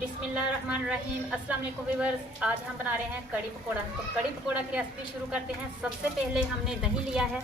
बिस्मिल्लाहिर्रहमानिर्रहीम। अस्सलाम वालेकुम व्यूअर्स, आज हम बना रहे हैं कड़ी पकोड़ा। तो कड़ी पकोड़ा की रेसिपी शुरू करते हैं। सबसे पहले हमने दही लिया है।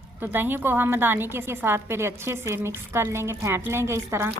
तो दही को हम दानी के साथ पहले अच्छे से मिक्स कर लेंगे, फेंट लेंगे इस तरह।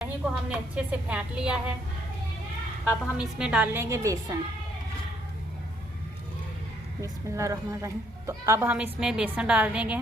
दही को हमने अच्छे से फेंट लिया है। अब हम इसमें डाल लेंगे बेसन। बिस्मिल्लाहिर्रहमानिर्रहीम। तो अब हम इसमें बेसन डाल देंगे।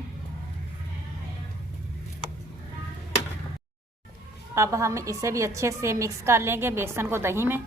अब हम इसे भी अच्छे से मिक्स कर लेंगे बेसन को दही में।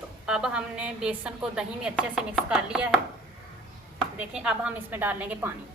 तो अब हमने बेसन को दही में अच्छे से मिक्स कर लिया है। देखें, अब हम इसमें डाल लेंगे पानी।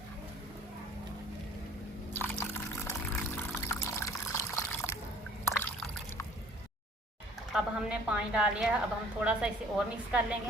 अब हमने पानी डाल लिया है। अब हम थोड़ा सा इसे और मिक्स कर लेंगे।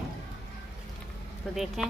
तो देखें,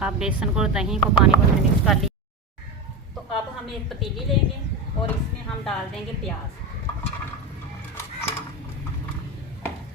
अब बेसन को दही को पानी को मिक्स कर लिया। तो अब हम एक पतीली लेंगे और इसमें हम डाल देंगे प्याज।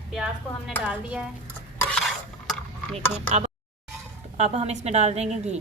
प्याज को हमने डाल दिया है। देखें, अब हम इसमें डाल देंगे घी।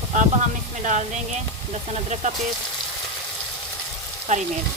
तो अब हम इसमें डाल देंगे लहसुन अदरक का पेस्ट, हरी मिर्च।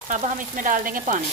अब हम इसमें डाल देंगे पानी।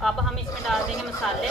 अब हम इसमें डाल देंगे मसाले।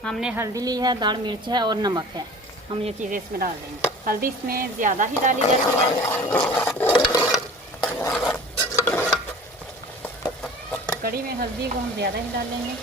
हमने हल्दी ली है, दाढ़ मिर्च है और नमक है। हम ये चीज़ें इसमें डाल देंगे। हल्दी इसमें ज़्यादा ही डाली जाती है। कड़ी में हल्दी को हम ज़्यादा ही डालेंगे।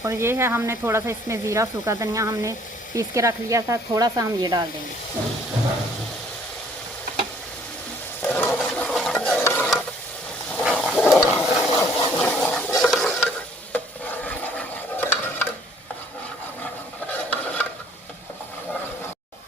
और ये है, हमने थोड़ा सा इसमें ज़ीरा सूखा धनिया हमने पीस के रख लिया था, थोड़ा सा हम ये डाल देंगे।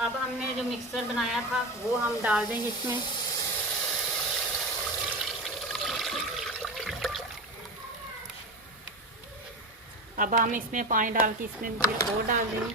अब हमने जो मिक्सर बनाया था वो हम डाल देंगे इसमें। अब हम इसमें पानी डाल के इसमें फिर और डाल देंगे।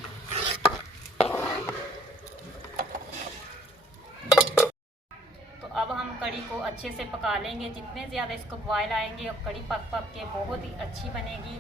तो अब हम कड़ी को अच्छे से पका लेंगे। जितने ज़्यादा इसको बॉयल आएंगे और कड़ी पक पक के बहुत ही अच्छी बनेगी।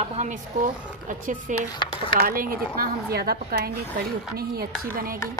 अब हम इसको अच्छे से पका लेंगे। जितना हम ज़्यादा पकाएंगे कड़ी उतनी ही अच्छी बनेगी।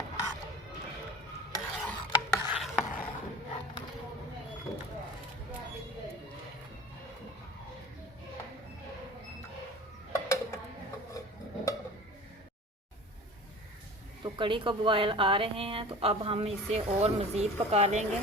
तो कड़ी को बॉयल आ रहे हैं, तो अब हम इसे और मज़ीद पका लेंगे।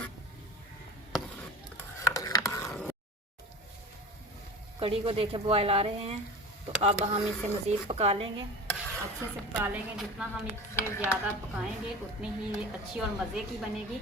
कड़ी को देखे बॉयल आ रहे हैं, तो अब हम इसे मज़ीद पका लेंगे। अच्छे से पका लेंगे। जितना हम इससे ज़्यादा पकाएंगे उतनी ही ये अच्छी और मज़े की बनेगी।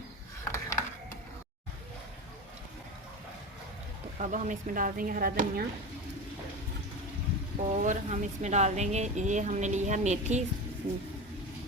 तो अब हम इसमें डाल देंगे हरा धनिया और हम इसमें डाल देंगे, ये हमने ली है मेथी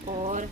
और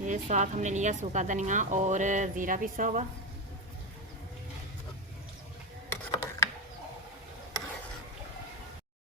ये साथ हमने लिया सूखा धनिया और ज़ीरा पिसा हुआ।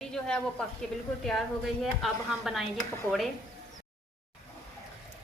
जो है वो पक के बिल्कुल तैयार हो गई है। अब हम बनाएंगे पकोड़े।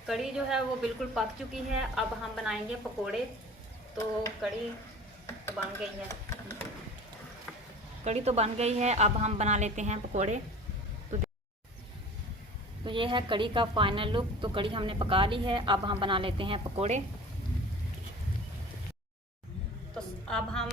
कड़ी जो है वो बिल्कुल पक चुकी है। अब हम बनाएंगे पकोड़े। तो कड़ी तो बन गई है। कड़ी तो बन गई है। अब हम बना लेते हैं पकोड़े। तो ये है कड़ी का फाइनल लुक। तो कड़ी हमने पका ली है। अब हम बना लेते हैं पकोड़े। तो अब हम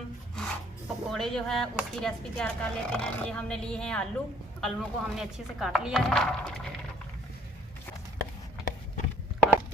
पकोड़े जो है उसकी रेसिपी तैयार कर लेते हैं। ये हमने लिए हैं आलू, आलूओं को हमने अच्छे से काट लिया है,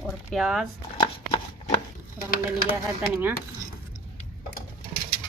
और प्याज, और हमने लिया है धनिया,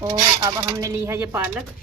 और अब हमने ली है ये पालक।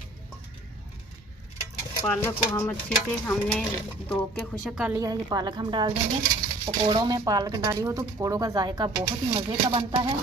पालक को हम अच्छे से हमने धो के खुश्क कर लिया है। ये पालक हम डाल देंगे। पकोड़ों में पालक डाली हो तो पकोड़ों का जायका बहुत ही मज़े का बनता है।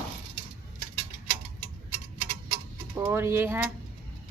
और ये है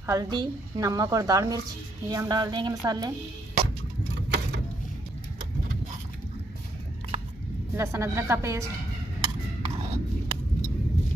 हल्दी, नमक और दाल मिर्च, ये हम डाल देंगे मसाले। लहसुन अदरक का पेस्ट,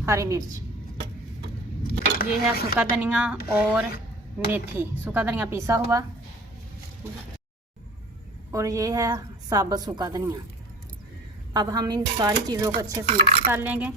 हरी मिर्च, ये है सूखा धनिया और मेथी, सूखा धनिया पीसा हुआ, और ये है साबुत सूखा धनिया। अब हम इन सारी चीज़ों को अच्छे से मिक्स कर लेंगे।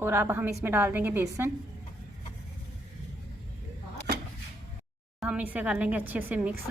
और अब हम इसमें डाल देंगे बेसन। हम इसे कर लेंगे अच्छे से मिक्स।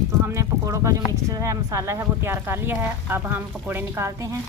तो हमने पकोड़ों का जो मिक्सचर है, मसाला है, वो तैयार कर लिया है। अब हम पकोड़े निकालते हैं।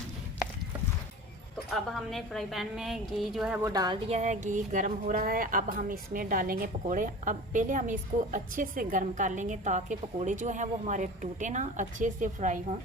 तो अब हमने फ्राई पैन में घी जो है वो डाल दिया है, घी गर्म हो रहा है। अब हम इसमें डालेंगे पकोड़े। अब पहले हम इसको अच्छे से गर्म कर लेंगे ताकि पकोड़े जो हैं वो हमारे टूटे ना, अच्छे से फ्राई हों।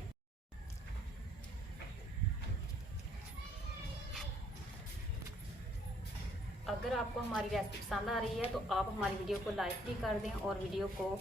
अगर आपको हमारी रेसिपी पसंद आ रही है तो आप हमारी वीडियो को लाइक भी कर दें और वीडियो को,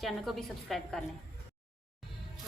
चैनल को भी सब्सक्राइब कर लें।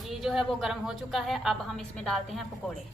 घी जो है वो गर्म हो चुका है। अब हम इसमें डालते हैं पकोड़े।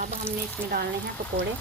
अब हमने इसमें डालने हैं पकोड़े।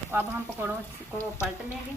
तो अब हम पकोड़ों को पलट लेंगे।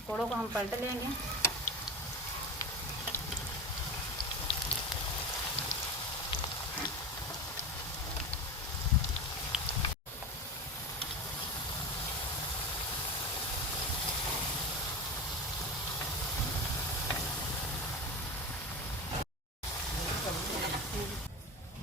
पकोड़ों को हम पलट लेंगे।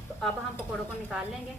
तो अब हम पकोड़ों को निकाल लेंगे।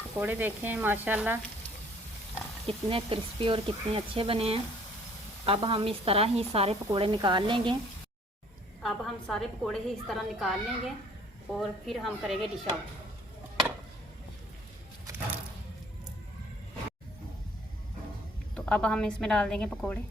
पकोड़े देखें माशाल्लाह कितने क्रिस्पी और कितने अच्छे बने हैं। अब हम इस तरह ही सारे पकोड़े निकाल लेंगे। अब हम सारे पकोड़े ही इस तरह निकाल लेंगे और फिर हम करेंगे डिश आउट। तो अब हम इसमें डाल देंगे पकोड़े।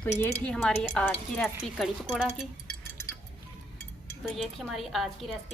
तो ये थी हमारी आज की रेसिपी कड़ी पकोड़ा की।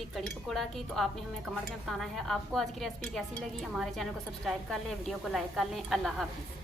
कड़ी पकोड़ा की। तो आपने हमें कमेंट में बताना है आपको आज की रेसिपी कैसी लगी। हमारे चैनल को सब्सक्राइब कर लें, वीडियो को लाइक कर लें। अल्लाह हाफ़िज़।